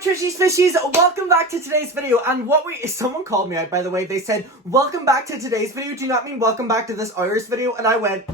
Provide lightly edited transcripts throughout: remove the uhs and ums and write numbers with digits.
Trishy Smishies, welcome back to today's video. And someone called me out, by the way. They said, welcome back to today's video. Do you not mean welcome back to this Irish video? And I went,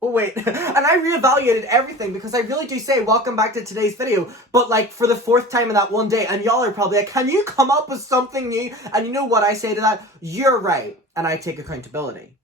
oh wait. And I reevaluated everything because I really do say welcome back to today's video, but like for the 4th time in that one day. And y'all are probably like, can you come up with something new? And you know what I say to that? You're right. And I take accountability.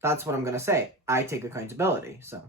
That's what I'm going to say. I take accountability. So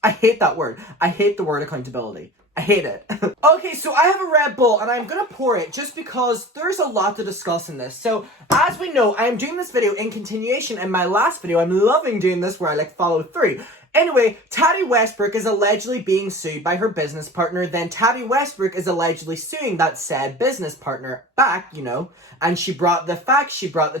I hate that word. I hate the word accountability. I hate it. Okay, so I have a Red Bull and I'm gonna pour it just because there's a lot to discuss in this. So, as we know, I am doing this video in continuation in my last video. I'm loving doing this where I follow through. Anyway, Tati Westbrook is allegedly being sued by her business partner. Then Tati Westbrook is allegedly suing that said business partner back, you know. And she brought the facts, she brought the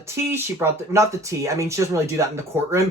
tea, she brought not the tea. I mean, she doesn't really do that in the courtroom.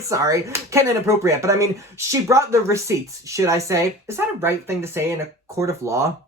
Sorry, kind of inappropriate. But I mean, she brought the receipts, should I say. Is that a right thing to say in a court of law?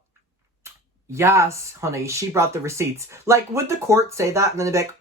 Yes, honey, she brought the receipts. Like, would the court say that and then they'd be like,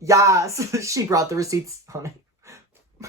yes, she brought the receipts, honey.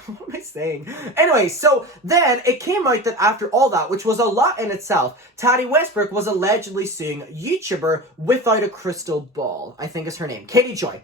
What am I saying? Anyway, so then it came out that after all that, which was a lot in itself, Tati Westbrook was allegedly suing YouTuber Without a Crystal Ball, I think is her name, Katie Joy.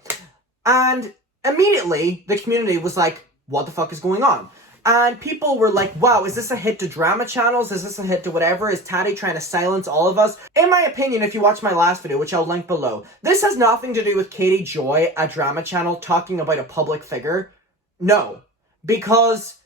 And immediately, the community was like, what the fuck is going on? And people were like, wow, is this a hit to drama channels? Is this a hit to whatever? Is Tati trying to silence all of us? In my opinion, if you watch my last video, which I'll link below, this has nothing to do with Katie Joy, a drama channel, talking about a public figure. No. Because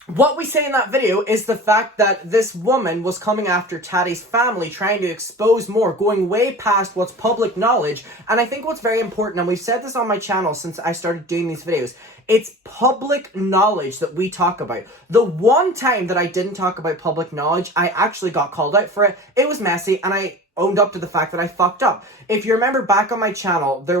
what we say in that video is the fact that this woman was coming after Tati's family, trying to expose more, going way past what's public knowledge. And I think what's very important, and we've said this on my channel since I started doing these videos, it's public knowledge that we talk about. The one time that I didn't talk about public knowledge, I actually got called out for it. It was messy, and I owned up to the fact that I fucked up. If you remember back on my channel, there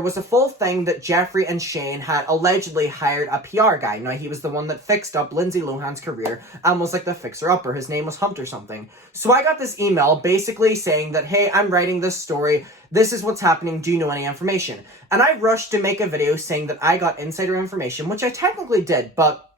was a full thing that Jeffrey and Shane had allegedly hired a PR guy. Now, he was the one that fixed up Lindsay Lohan's career and was like the fixer-upper. His name was Hunt or something. So I got this email basically saying that, hey, I'm writing this story. This is what's happening. Do you know any information? And I rushed to make a video saying that I got insider information, which I technically did, but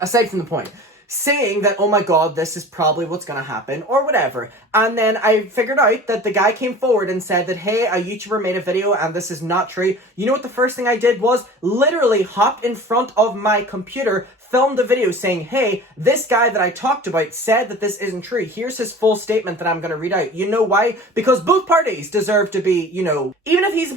aside from the point, saying that, oh my god, this is probably what's gonna happen, or whatever. And then I figured out that the guy came forward and said that, hey, a YouTuber made a video and this is not true. You know what the first thing I did was? Literally hopped in front of my computer, filmed a video saying, hey, this guy that I talked about said that this isn't true. Here's his full statement that I'm gonna read out. You know why? Because both parties deserve to be, you know, even if he's a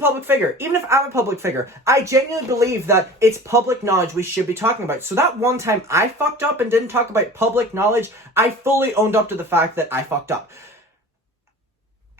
public figure, even if I'm a public figure, I genuinely believe that it's public knowledge we should be talking about. So that one time I fucked up and didn't talk about public knowledge, I fully owned up to the fact that I fucked up.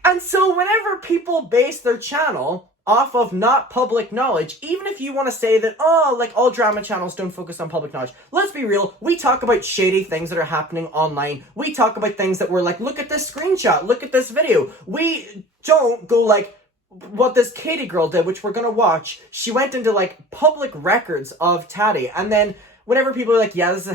And so whenever people base their channel off of not public knowledge, even if you want to say that, oh, like all drama channels don't focus on public knowledge, let's be real, we talk about shady things that are happening online. We talk about things that we're like, look at this screenshot, look at this video. We don't go like what this Katie girl did, which we're gonna watch. She went into like public records of Tati, and then whenever people are like, yeah, this is a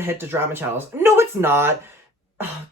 hit to drama channels. No, it's not.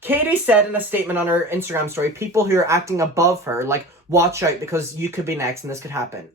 Katie said in a statement on her Instagram story, people who are acting above her, like, watch out because you could be next and this could happen.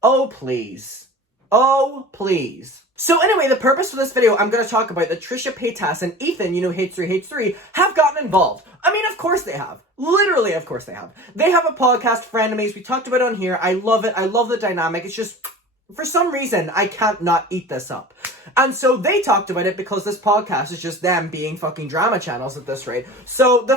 Oh, please. Oh, please. So anyway, the purpose for this video, I'm going to talk about that Trisha Paytas and Ethan, you know, H3H3, have gotten involved. I mean, of course they have. Literally, of course they have. They have a podcast, Frenemies. We talked about it on here. I love it. I love the dynamic. It's just, for some reason, I can't not eat this up. And so they talked about it because this podcast is just them being fucking drama channels at this rate. So the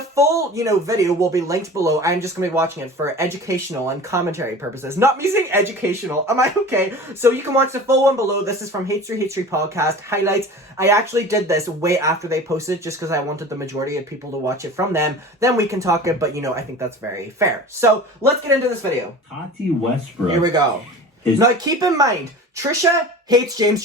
full, you know, video will be linked below. I'm just going to be watching it for educational and commentary purposes. Not me saying educational. Am I okay? So you can watch the full one below. This is from H3H3 Podcast Highlights. I actually did this way after they posted just because I wanted the majority of people to watch it from them. Then we can talk it, but you know, I think that's very fair. So let's get into this video. Tati Westbrook. Here we go. Now keep in mind, Trisha hates James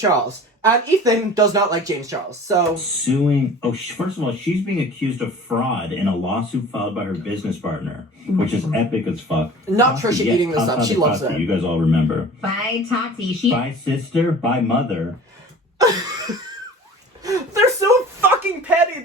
Charles. And Ethan does not like James Charles, so suing. Oh, first of all, she's being accused of fraud in a lawsuit filed by her business partner, which is epic as fuck. Not Trisha eating this up. She loves it. You guys all remember. Bye, Tati. Bye, sister. Bye, mother. They're so fucking petty.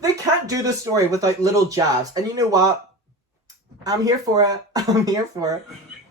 They can't do this story without little jabs. And you know what? I'm here for it. I'm here for it.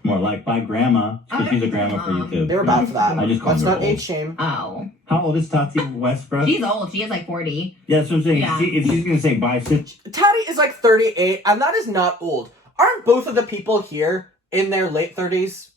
More like by grandma, because she's a grandma for YouTube. They were bad for that. I just call Let's her not old. age shame. Oh. How old is Tati Westbrook? She's old. She is like 40. Yeah, that's what I'm saying. Yeah. If she's going to say bye, Tati is like 38, and that is not old. Aren't both of the people here in their late 30s?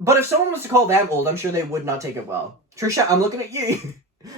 But if someone was to call them old, I'm sure they would not take it well. Trisha, I'm looking at you.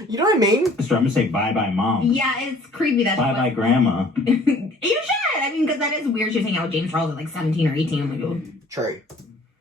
You know what I mean? I'm going to say bye-bye, mom. Yeah, it's creepy that Bye-bye, grandma. You should! I mean, because that is weird. She was hanging out with James Charles at like 17 or 18. I'm like, oh. True.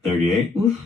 38? Oof.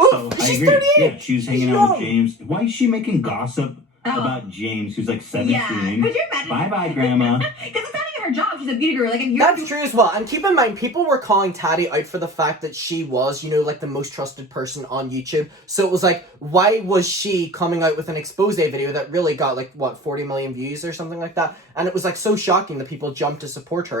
Oof, So, I she's agree. 38! Yeah, she was hanging out with James. Why is she making gossip about James, who's like 17? Yeah. Could you imagine? Bye-bye, grandma. Because it's not even her job. She's a beauty guru. Like, if you're That's true as well. And keep in mind, people were calling Tati out for the fact that she was, you know, like the most trusted person on YouTube. So it was like, why was she coming out with an expose video that really got like, what, 40 million views or something like that? And it was like so shocking that people jumped to support her,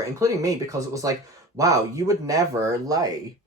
including me, because it was like, wow, you would never lie.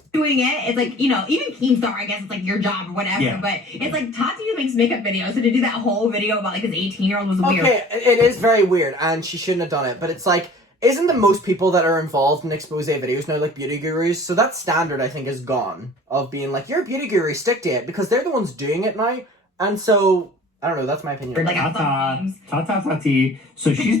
doing it, it's like, you know, even Keemstar, I guess it's like your job or whatever, Yeah. but it's like Tati makes makeup videos, so to do that whole video about like his 18-year-old was weird. Okay, it is very weird, and she shouldn't have done it, but it's like, isn't the most people that are involved in expose videos now like beauty gurus? So that standard, I think, is gone of being like, you're a beauty guru, stick to it, because they're the ones doing it now, and so, I don't know, that's my opinion. Like, Tati. So she's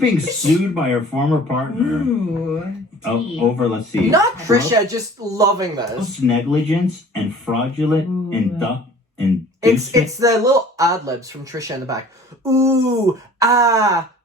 being sued by her former partner Ooh. over, let's see. Not Trisha, just loving this. Gross negligence and fraudulent inducement. It's the little ad-libs from Trisha in the back. Ooh,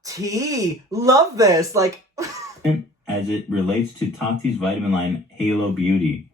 T, love this, like... as it relates to Tati's vitamin line, Halo Beauty.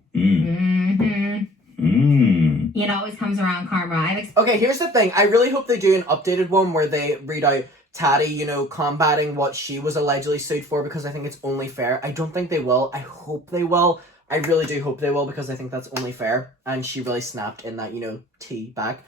It always comes around karma. Okay, here's the thing. I really hope they do an updated one where they read out Tati, you know, combating what she was allegedly sued for, because I think it's only fair. I don't think they will. I hope they will. I really do hope they will, because I think that's only fair. And she really snapped in that, you know, T back.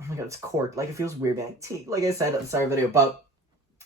Oh my god, it's court. Like, it feels weird being like T, like I said at the start of the video. But,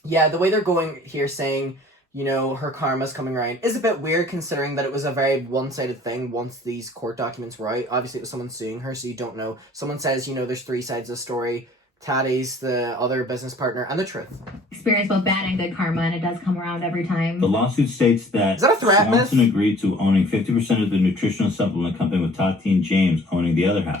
yeah, the way they're going here saying, you know, her karma's coming around is a bit weird, considering that it was a very one-sided thing once these court documents were out. Obviously, it was someone suing her, so you don't know. Someone says, you know, there's 3 sides of the story. Tati's, the other business partner, and the truth. Experience both bad and good karma, and it does come around every time. The lawsuit states that, Is that a threat, Swanson Miss? agreed to owning 50% of the nutritional supplement company, with Tati and James owning the other half.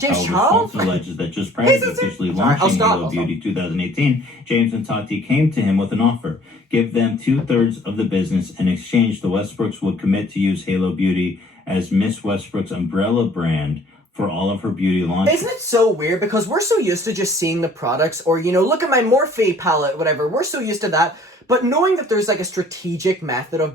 James However, Charles? Swanson alleges that just prior to officially launching Halo Beauty 2018, James and Tati came to him with an offer. Give them 2/3 of the business. In exchange, the Westbrooks would commit to use Halo Beauty as Miss Westbrook's umbrella brand for all of her beauty launches. Isn't it so weird? Because we're so used to just seeing the products, or, you know, look at my Morphe palette, whatever. We're so used to that. But knowing that there's, like, a strategic method of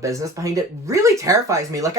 business behind it really terrifies me. Like,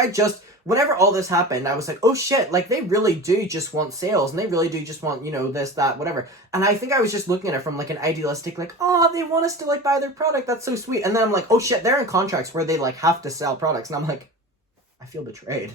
whenever all this happened, I was like, oh shit, like, they really do just want sales, and they really do just want, you know, this, that, whatever. And I think I was just looking at it from, like, an idealistic, like, oh, they want us to, like, buy their product, that's so sweet. And then I'm like, oh shit, they're in contracts where they, like, have to sell products. And I'm like, I feel betrayed.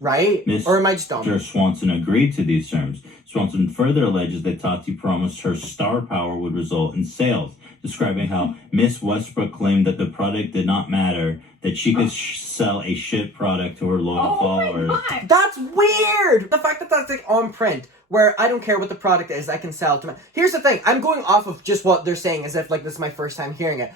Right? Or am I just dumb? Mr. Swanson agreed to these terms. Swanson further alleges that Tati promised her star power would result in sales, describing how Miss Westbrook claimed that the product did not matter, that she could sell a shit product to her loyal followers. My God. That's weird! The fact that that's, like, on print, where I don't care what the product is, I can sell it to my... Here's the thing, I'm going off of just what they're saying as if, like, this is my first time hearing it.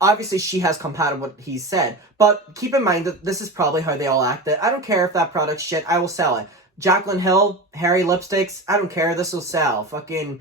Obviously, she has combated what he said, but keep in mind that this is probably how they all acted. I don't care if that product's shit, I will sell it. Jaclyn Hill, Harry lipsticks, I don't care, this will sell. Fucking...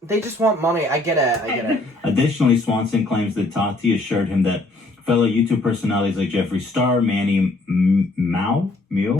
They just want money, I get it. Additionally, Swanson claims that Tati assured him that fellow YouTube personalities like Jeffree Star, Manny Moore? Manny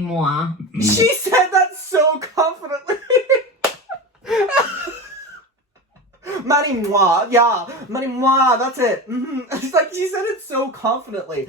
Moore. She said that so confidently. Manny Moore, yeah. Manny Moore, that's it. It's like, she said it so confidently.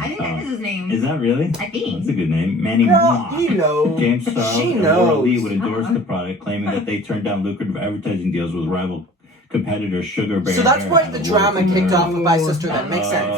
I think that is his name. Is that really? I think. That's a good name. Manny Girl, Moore. you know. James Charles She and Laura knows. Lee would endorse the product, claiming that they turned down lucrative advertising deals with rival competitor Sugar Bear. So that's Hair why out the of drama Louisville. kicked off with My Sister Then. Makes sense.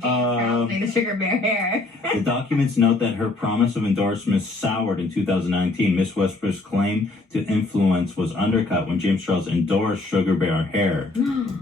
The Sugar Bear hair. The documents note that her promise of endorsement soured in 2019. Miss Westbrook's claim to influence was undercut when James Charles endorsed Sugar Bear Hair.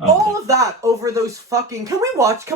All of that over those fucking... Can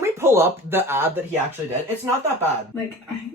we pull up the ad that he actually did? It's not that bad. Like, I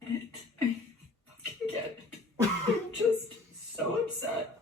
get it. I fucking get it. I'm just so upset.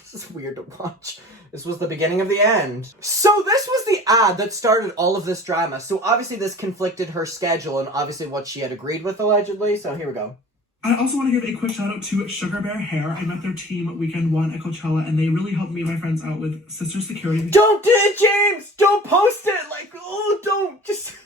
This is weird to watch. This was the beginning of the end. So this was the ad that started all of this drama. So obviously this conflicted her schedule and obviously what she had agreed with, allegedly. So here we go. I also want to give a quick shout out to Sugar Bear Hair. I met their team weekend 1 at Coachella, and they really helped me and my friends out with sister security. Don't do it, James! Don't post it! Like, oh, don't! Just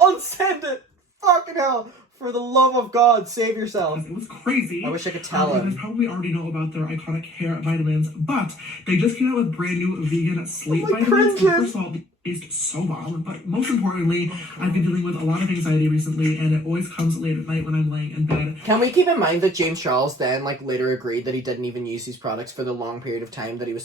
unsend it! Fucking hell! For the love of God, save yourself. It was crazy. I wish I could tell him. You guys probably already know about their iconic hair vitamins, but they just came out with brand new vegan sleep vitamins. First of all, they taste so bomb, but most importantly, I've been dealing with a lot of anxiety recently, and it always comes late at night when I'm laying in bed. Can we keep in mind that James Charles then, like, later agreed that he didn't even use these products for the long period of time that he was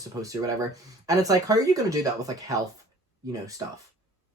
supposed to or whatever? And it's like, how are you going to do that with, like, health, you know, stuff?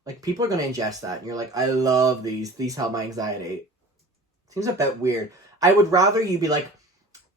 Like, people are going to ingest that, and you're like, I love these. These help my anxiety. Seems a bit weird. I would rather you be like,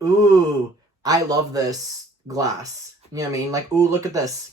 ooh, I love this glass. You know what I mean? Like, ooh, look at this.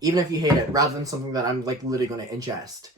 Even if you hate it, rather than something that I'm, like, literally going to ingest.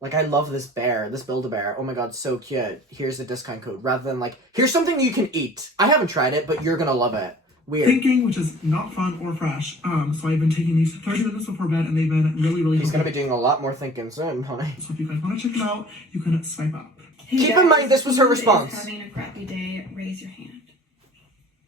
Like, I love this bear, this Build-A-Bear. Oh my god, so cute. Here's a discount code. Rather than, like, here's something you can eat. I haven't tried it, but you're going to love it. Weird. Thinking, which is not fun or fresh. So I've been taking these 30 minutes before bed, and they've been really He's going to be doing a lot more thinking soon, honey. So if you guys want to check them out, you can swipe up. Hey Keep guys, in mind, this was her who is response. Having a crappy day, raise your hand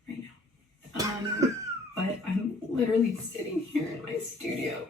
right now. But I'm literally sitting here in my studio,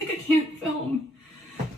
like I can't film. And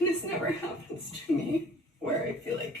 this never happens to me, where I feel like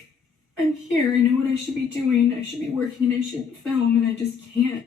I'm here, I know what I should be doing, I should be working, I should film, and I just can't.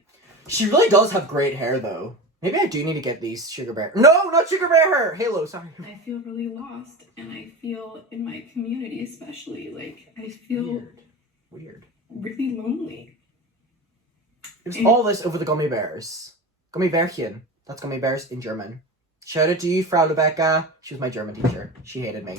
She really does have great hair, though. Maybe I do need to get these Sugar Bear. No, not Sugar Bear hair! Halo, sorry. I feel really lost, and I feel in my community especially, like, I feel Weird. really lonely. It was all this over the gummy bears. Gummibärchen. That's gummy bears in German. Shout out to you, Frau Rebecca. She was my German teacher. She hated me.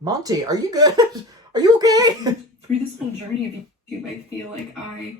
Monty, are you good? Are you okay? Through this whole journey of YouTube, I feel like I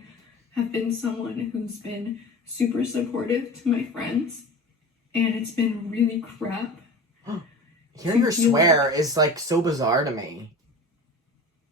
have been someone who's been super supportive to my friends, and it's been really crap. Hearing her swear is, like, so bizarre to me.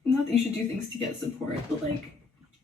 Not that you should do things to get support, but, like,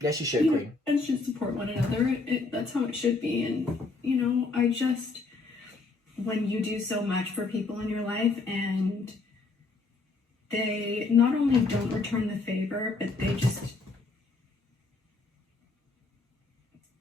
Yes, you should, Queen. and should support one another. That's how it should be. And, you know, when you do so much for people in your life and they not only don't return the favor, but they just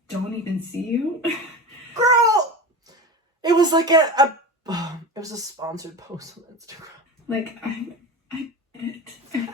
don't even see you. Girl! It was like it was a sponsored post on Instagram. Like, I get it. I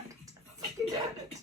fucking get it.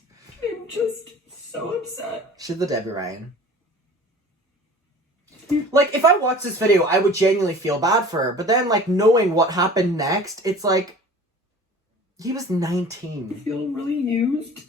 I'm just so upset. She's the Debbie Ryan. Like, if I watched this video, I would genuinely feel bad for her. But then, like, knowing what happened next, it's like, he was 19. I feel really used,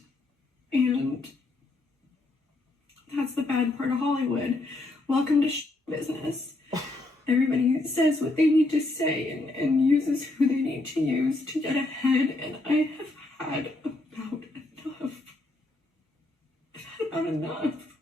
and that's the bad part of Hollywood. Welcome to business. Everybody says what they need to say and uses who they need to use to get ahead, and I have had about enough. I've had about enough.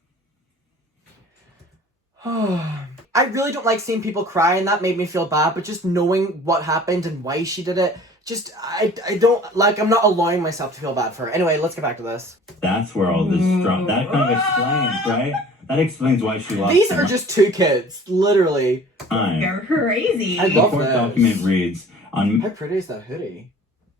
I really don't like seeing people cry, and that made me feel bad, but just knowing what happened and why she did it, just, I don't, like, I'm not allowing myself to feel bad for her. Anyway, let's get back to this. That's where all this drama, that kind of explains, right? That explains why she lost. These are just two kids, literally. They're crazy. I love The court this. document reads, on How pretty is that hoodie?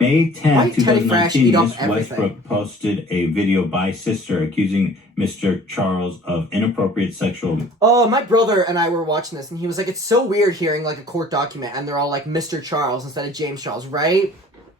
May 10, Why Teddy Fresh 2019, eat up Miss everything? Westbrook posted a video by sister accusing Mr. Charles of inappropriate sexual Oh, my brother and I were watching this, and he was like, it's so weird hearing, like, a court document, and they're all like Mr. Charles instead of James Charles, right?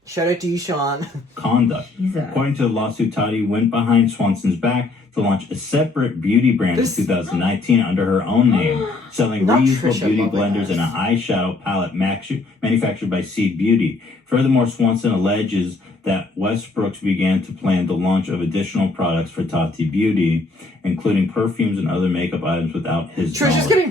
Shout out to you, Sean. conduct. Jesus. According to the lawsuit, Tati went behind Swanson's back to launch a separate beauty brand in 2019 under her own name, selling Not reusable Trisha, beauty love blenders this. and an eyeshadow palette manufactured by Seed Beauty. Furthermore, Swanson alleges that Westbrooks began to plan the launch of additional products for Tati Beauty, including perfumes and other makeup items without his Trisha's knowledge. getting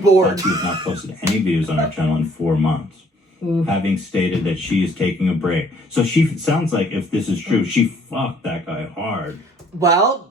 bored. Tati has not posted any videos on her channel in 4 months, having stated that she is taking a break. So she sounds like, if this is true, she fucked that guy hard. Well,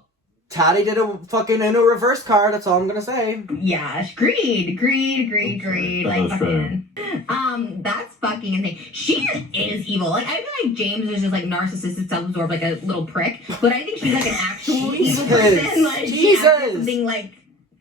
Tati did a fucking Uno reverse card, that's all I'm gonna say. Yeah, agreed. That Like, was fucking, that's fucking insane. She is evil. Like, I feel like James is just like narcissistic, self-absorbed, like a little prick. But I think she's like an actual evil person. Like, she acts Jesus. something like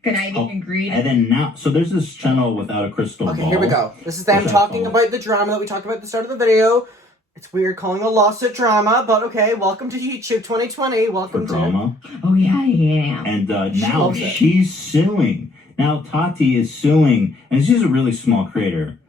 conniving and greed. And then now, so there's this channel Without a Crystal Ball. Okay, here we go. This is them talking about the drama that we talked about at the start of the video. It's weird calling a lawsuit drama, but okay, welcome to YouTube 2020. Welcome for drama. Oh, yeah. And now she's suing. Now Tati is suing, and she's a really small creator,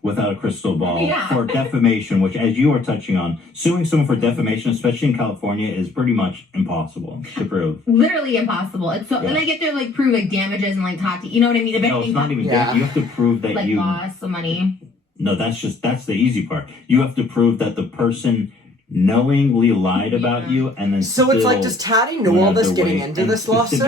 Without a Crystal Ball, for defamation, which, as you are touching on, suing someone for defamation, especially in California, is pretty much impossible to prove. Literally impossible. It's so, and I get to like prove like damages and like Tati, you know what I mean? No, it's not even that. You have to prove that like you lost the money. No, that's the easy part. You have to prove that the person knowingly lied about you, and then so it's like, does Tati know all this getting into this lawsuit?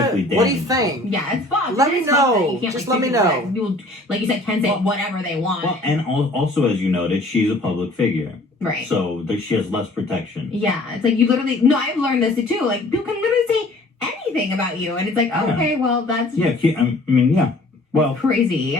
What do you think? Yeah, it's fucked. Let me know. Just let me know. People, like you said, can say whatever they want. Well, and also, as you noted, she's a public figure. Right. So she has less protection. Yeah, it's like you literally... No, I've learned this too. Like, people can literally say anything about you, and it's like, okay, well, that's... Yeah, I mean, yeah. Well, crazy.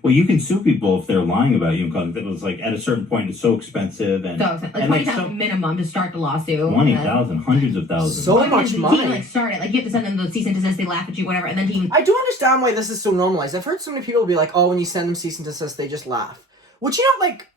Well, you can sue people if they're lying about you, because it was like at a certain point it's so expensive and like $20,000 minimum to start the lawsuit. 20,000, hundreds of thousands. So much money. To like start it, like you have to send them the cease and desist. They laugh at you, whatever, and then I do understand why this is so normalized. I've heard so many people be like, "Oh, when you send them cease and desist, they just laugh." Would you not like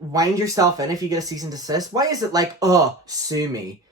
wind yourself in if you get a cease and desist? Why is it like, "Oh, sue me"?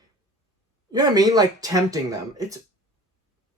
You know what I mean? Like tempting them.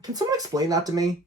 Can someone explain that to me?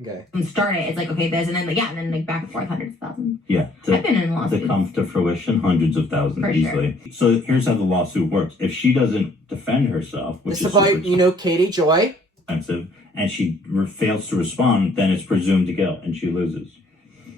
Okay. And start it. It's like, okay, there's, and then and then like back and forth, hundreds of thousands. Yeah. I've been in lawsuits. To come to fruition, hundreds of thousands For easily. Sure. So here's how the lawsuit works. If she doesn't defend herself, which it's about, Katie Joy. Expensive, and she fails to respond, then it's presumed guilt, and she loses.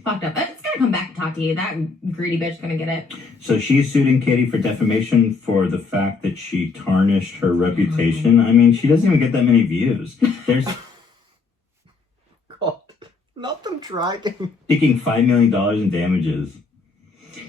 Fucked up. It's gonna come back to Tati. That greedy bitch is gonna get it. So she's suing Katie for defamation for the fact that she tarnished her reputation. I mean, she doesn't even get that many views. There's... Not them dragging. Seeking $5 million in damages.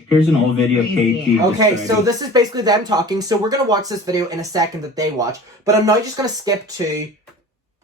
Here's an old video of Katie. Okay, so this is basically them talking. So we're going to watch this video in a second that they watch. But I'm now just going to skip to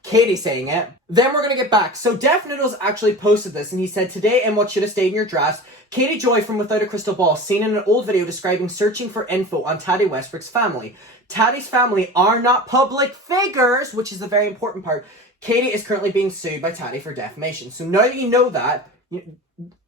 Katie saying it. Then we're going to get back. So Def Noodles actually posted this. And he said, today in what should have stayed in your drafts, Katie Joy from Without a Crystal Ball seen in an old video describing searching for info on Tati Westbrook's family. Tati's family are not public figures, which is the very important part. Katie is currently being sued by Tati for defamation. So now that you know that,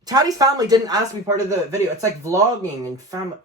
Tati's family didn't ask to be part of the video. It's like vlogging and family.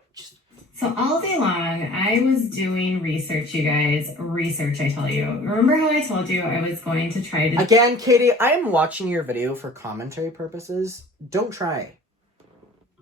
So all day long, I was doing research, you guys. Research, I tell you. Remember how I told you I was going to try to... Again, Katie, I am watching your video for commentary purposes. Don't try.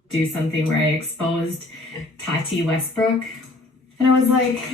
Do something where I exposed Tati Westbrook. And I was like...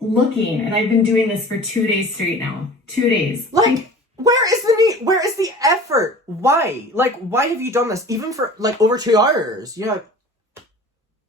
looking, and I've been doing this for 2 days straight now. 2 days. Like, where is the need? Where is the effort? Why? Like, why have you done this? Even for, like, over 2 hours. You know,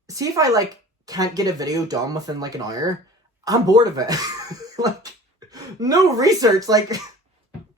see if I, like, can't get a video done within, like, an hour. I'm bored of it. Like, no research, like...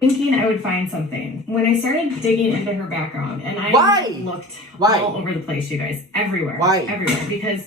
Thinking I would find something. When I started digging into her background, and I looked all over the place, you guys. Everywhere. Why? Everywhere. Because...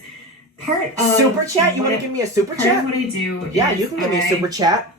part of super chat? You want to give me a super chat? Part of what I do yeah, you can give me a super chat.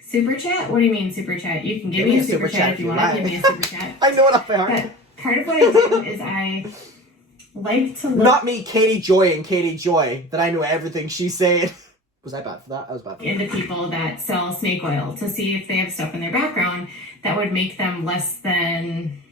Super chat? What do you mean super chat? You can give me a super chat if you want to give me a super chat. I know what I are. But part of what I do is I like to look... Not me, Katie Joy and Katie Joy, that I know everything she's saying. Was I bad for that? I was bad for that. Into people that sell snake oil to see if they have stuff in their background that would make them less than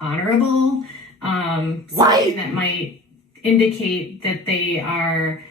honorable. Something that might indicate that they are,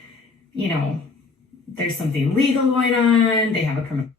there's something legal going on. They have a criminal...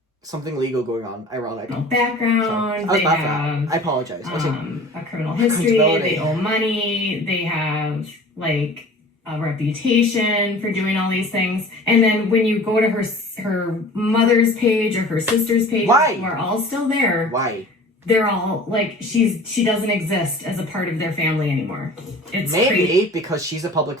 Something legal going on, ironic. Background. They have I apologize. A criminal history. They owe money. They have, like... a reputation for doing all these things, and then when you go to her mother's page or her sister's page, who are all still there, why they're all like she doesn't exist as a part of their family anymore. It's maybe crazy. Because she's a public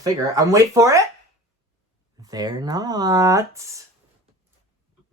figure. And wait for it, they're not.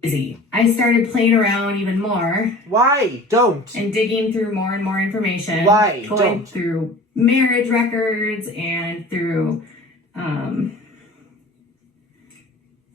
Easy. I started playing around even more. Why don't and digging through more and more information. Why going don't through marriage records and through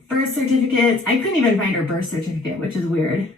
birth certificates. I couldn't even find her birth certificate, which is weird.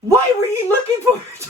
Why were you looking for it?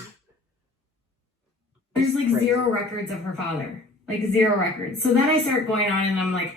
There's like zero records of her father. Like zero records. So then I start going on and I'm like,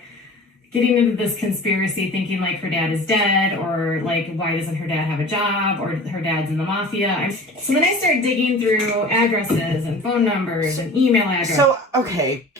getting into this conspiracy, thinking like her dad is dead, or like why doesn't her dad have a job, or her dad's in the mafia. So then I started digging through addresses and phone numbers and email addresses. So, okay,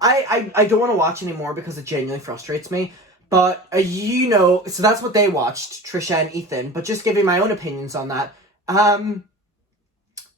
I don't want to watch anymore because it genuinely frustrates me. But, you know, so that's what they watched, Trisha and Ethan. But just giving my own opinions on that.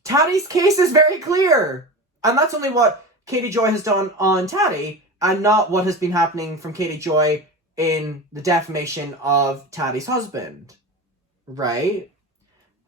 Tati's case is very clear. And that's only what Katie Joy has done on Tati, and not what has been happening from Katie Joy in the defamation of Tati's husband. Right?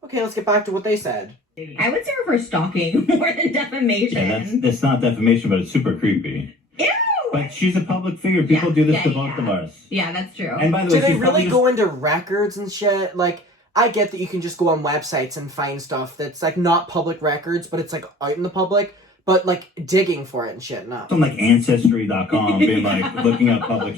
Okay, let's get back to what they said. I would say her for stalking more than defamation. Yeah, that's not defamation, but it's super creepy. Ew! But she's a public figure. People do this to both of us. Yeah, that's true. And by the way, do they really go into records and shit? Like, I get that you can just go on websites and find stuff that's, like, not public records, but it's, like, out in the public. But, like, digging for it and shit, no. On, like, Ancestry.com, being, like, looking up public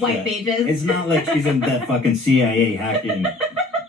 White shit. pages. It's not like she's in that fucking CIA hacking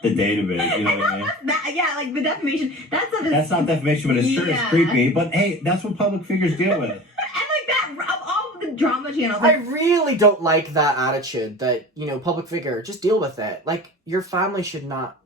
the database, you know what I mean? Yeah, like, the defamation, that's not defamation, but it's sure it's creepy. But, hey, that's what public figures deal with. And, like, that, of all the drama channels. I really don't like that attitude that, you know, public figure, just deal with it. Like, your family should not,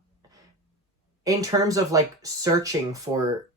in terms of, like, searching for,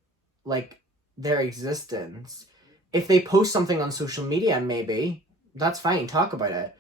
like, their existence, if they post something on social media, maybe, that's fine, talk about it.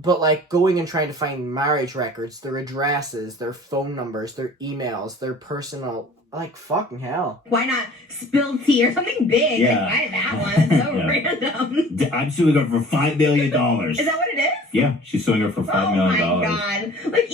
But, like, going and trying to find marriage records, their addresses, their phone numbers, their emails, their personal, like, fucking hell. Why not spill tea or something big? Yeah. Like, why that one? It's so random. I'm suing her for $5 million. Is that what it is? Yeah, she's suing her for $5 million. Oh my god. Like,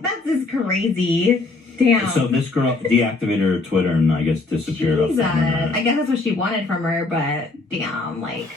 that's just crazy. Damn. So this girl deactivated her Twitter and I guess disappeared off Jesus. the internet. I guess that's what she wanted from her, but damn, like.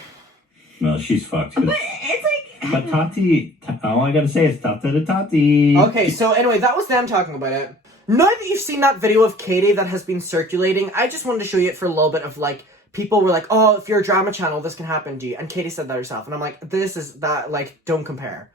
Well, she's fucked. But it's like. But Tati, all I gotta say is Tati. Okay, so anyway, that was them talking about it. Now that you've seen that video of Katie that has been circulating, I just wanted to show you it for a little bit of, like, people were like, oh, if you're a drama channel, this can happen to you. And Katie said that herself. And I'm like, this is that, like, don't compare.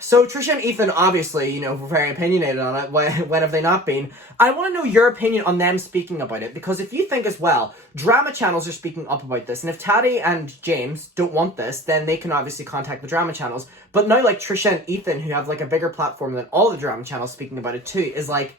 So Trisha and Ethan, obviously, you know, were very opinionated on it. When have they not been? I want to know your opinion on them speaking about it, because if you think as well, drama channels are speaking up about this, and if Tati and James don't want this, then they can obviously contact the drama channels. But now, like, Trisha and Ethan, who have, like, a bigger platform than all the drama channels speaking about it too, is like,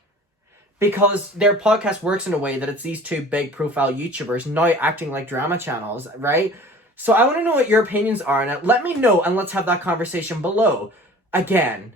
because their podcast works in a way that it's these two big profile YouTubers now acting like drama channels, right? So I want to know what your opinions are on it. Let me know, and let's have that conversation below. Again,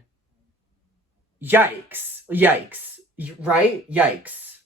yikes, right? Yikes.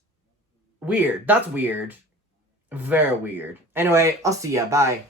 Weird. That's weird. Very weird. Anyway, I'll see ya. Bye.